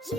You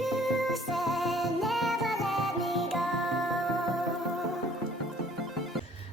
said never let me go.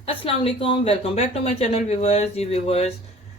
अस्सलाम वालेकुम, welcome back to my channel viewers. जी viewers,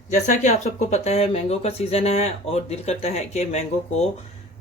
जैसा कि आप सबको पता है मैंगो का सीज़न है और दिल करता है कि मैंगो को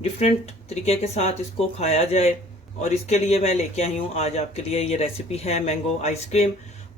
डिफरेंट तरीके के साथ इसको खाया जाए। और इसके लिए मैं लेके आई हूँ आज आपके लिए ये रेसिपी है मैंगो आइसक्रीम।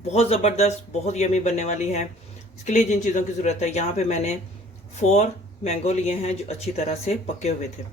बहुत ज़बरदस्त, बहुत यमी बनने वाली है। इसके लिए जिन चीज़ों की ज़रूरत है, यहाँ पे मैंने 4 मैंगो लिए हैं जो अच्छी तरह से पके हुए थे।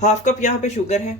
हाफ कप यहाँ पे शुगर है।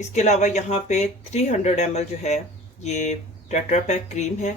इसके अलावा यहाँ पे 300 ml जो है ये टेट्रा पैक क्रीम है।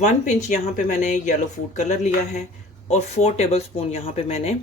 1 पिंच यहाँ पे मैंने येलो फूड कलर लिया है और 4 टेबल स्पून यहाँ पे मैंने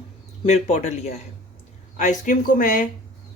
मिल्क पाउडर लिया है। आइसक्रीम को मैं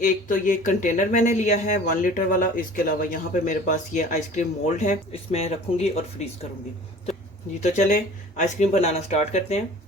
एक तो ये कंटेनर मैंने लिया है 1 लीटर वाला। इसके अलावा यहाँ पे मेरे पास ये आइसक्रीम मोल्ड है, इसमें रखूंगी और फ्रीज करूंगी। तो चले आइसक्रीम बनाना स्टार्ट करते हैं।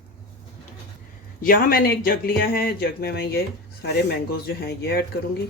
यहाँ मैंने एक जग लिया है, जग में मैं ये सारे मैंगोज जो हैं ये ऐड करूंगी।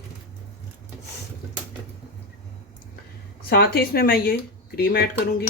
साथ ही इसमें मैं ये क्रीम ऐड करूंगी।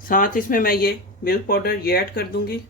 साथ इसमें मैं ये मिल्क पाउडर ये ऐड कर दूंगी।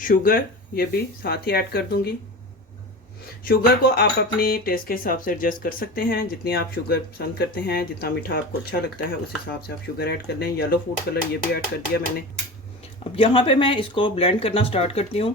शुगर ये भी साथ ही ऐड कर दूंगी। शुगर को आप अपनी टेस्ट के हिसाब से एडजस्ट कर सकते हैं, जितनी आप शुगर पसंद करते हैं, जितना मीठा आपको अच्छा लगता है उस हिसाब से आप शुगर ऐड कर लें। येलो फूड कलर ये भी ऐड कर दिया मैंने। अब यहाँ पे मैं इसको ब्लेंड करना स्टार्ट करती हूँ।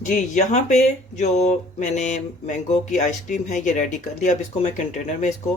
जी, यहाँ पे जो मैंने मैंगो की आइसक्रीम है ये रेडी कर लिया। अब इसको मैं कंटेनर में इसको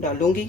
डालूंगी।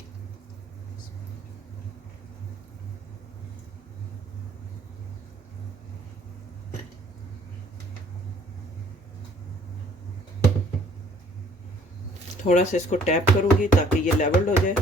थोड़ा सा इसको टैप करूंगी ताकि ये लेवल्ड हो जाए।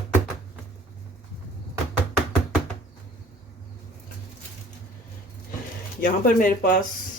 यहाँ पर मेरे पास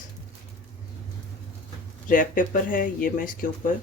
रैप पेपर है, ये मैं इसके ऊपर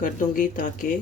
कर दूंगी ताकि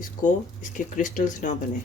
इसके क्रिस्टल्स ना बने।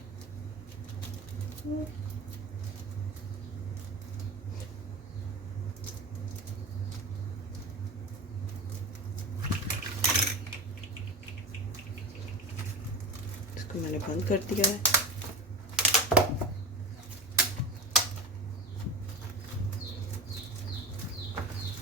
इसको मैंने बंद कर दिया है।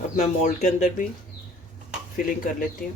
अब मैं मोल्ड के अंदर भी फिलिंग कर लेती हूँ।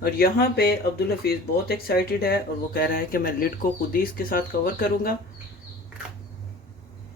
और यहाँ पे अब्दुल हफीज बहुत एक्साइटेड है और वो कह रहा है कि मैं लिड को खुद ही इसके साथ कवर करूँगा।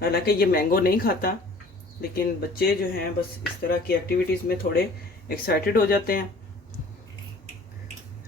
हालांकि ये मैंगो नहीं खाता, लेकिन बच्चे जो हैं बस इस तरह की एक्टिविटीज़ में थोड़े एक्साइटेड हो जाते हैं।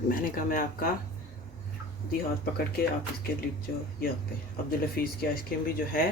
मैंने कहा मैं आपका दी हाथ पकड़ के आप इसके लिड जो यहाँ पे अब्दुल हफीज़ की आइसक्रीम भी जो है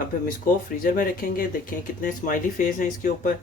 अब हम इसको फ्रीज़र में रखेंगे। देखें कितने स्माइली फेस हैं इसके ऊपर।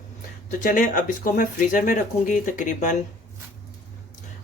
तो चले अब इसको मैं फ्रीज़र में रखूँगी तकरीबन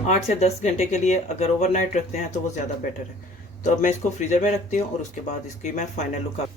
8 से 10 घंटे के लिए। अगर ओवरनाइट रखते हैं तो वो ज़्यादा बेटर है। तो अब मैं इसको फ्रीज़र में रखती हूँ और उसके बाद इसकी मैं फाइनल लुक।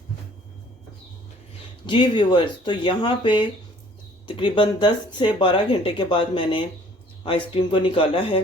जी व्यूवर्स, तो यहाँ पे तकरीबन 10 से 12 घंटे के बाद मैंने आइसक्रीम को निकाला है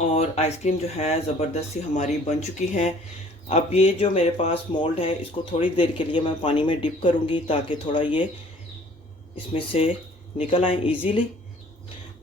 और आइसक्रीम जो है ज़बरदस्त सी हमारी बन चुकी है। अब ये जो मेरे पास मोल्ड है इसको थोड़ी देर के लिए मैं पानी में डिप करूँगी ताकि थोड़ा ये इसमें से निकल आए इजीली।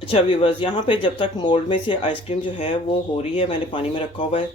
अच्छा व्यूवर्स, यहाँ पे जब तक मोल्ड में से आइसक्रीम जो है वो हो रही है, मैंने पानी में रखा हुआ है,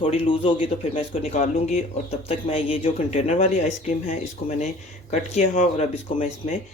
थोड़ी लूज़ होगी तो फिर मैं इसको निकाल लूँगी। और तब तक मैं ये जो कंटेनर वाली आइसक्रीम है इसको मैंने कट किया है और अब इसको मैं इसमें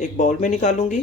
एक बाउल में निकालूँगी।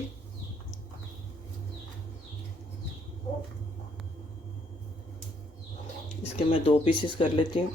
इसके मैं 2 पीसेस कर लेती हूँ।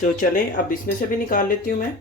तो चले अब इसमें से भी निकाल लेती हूँ मैं।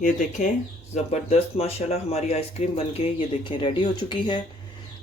ये देखें ज़बरदस्त माशाल्लाह हमारी आइसक्रीम बनके ये देखें रेडी हो चुकी है।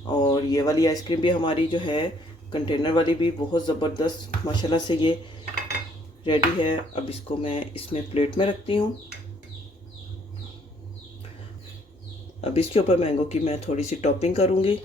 और ये वाली आइसक्रीम भी हमारी जो है कंटेनर वाली भी बहुत ज़बरदस्त माशाल्लाह से ये रेडी है। अब इसको मैं इसमें प्लेट में रखती हूँ। अब इसके ऊपर मैंगो की मैं थोड़ी सी टॉपिंग करूँगी।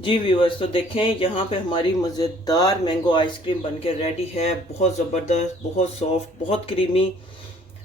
जी व्यूअर्स, तो देखें यहाँ पे हमारी मज़ेदार मैंगो आइसक्रीम बनके रेडी है। बहुत ज़बरदस्त, बहुत सॉफ्ट, बहुत क्रीमी।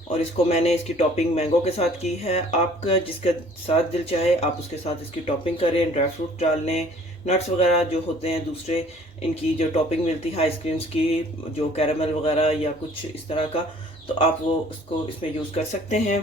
और इसको मैंने इसकी टॉपिंग मैंगो के साथ की है। आपका जिसके साथ दिल चाहे आप उसके साथ इसकी टॉपिंग करें, ड्राई फ्रूट डाल लें, नट्स वगैरह जो होते हैं दूसरे, इनकी जो टॉपिंग मिलती है आइसक्रीम्स की, जो कैरामल वगैरह या कुछ इस तरह का, तो आप वो उसको इसमें यूज़ कर सकते हैं।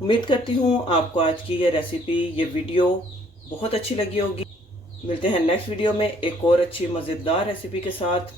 उम्मीद करती हूँ आपको आज की ये रेसिपी, ये वीडियो बहुत अच्छी लगी होगी। मिलते हैं नेक्स्ट वीडियो में एक और अच्छी मज़ेदार रेसिपी के साथ।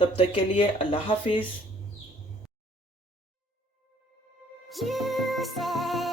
तब तक के लिए अल्लाह हाफिज़। You said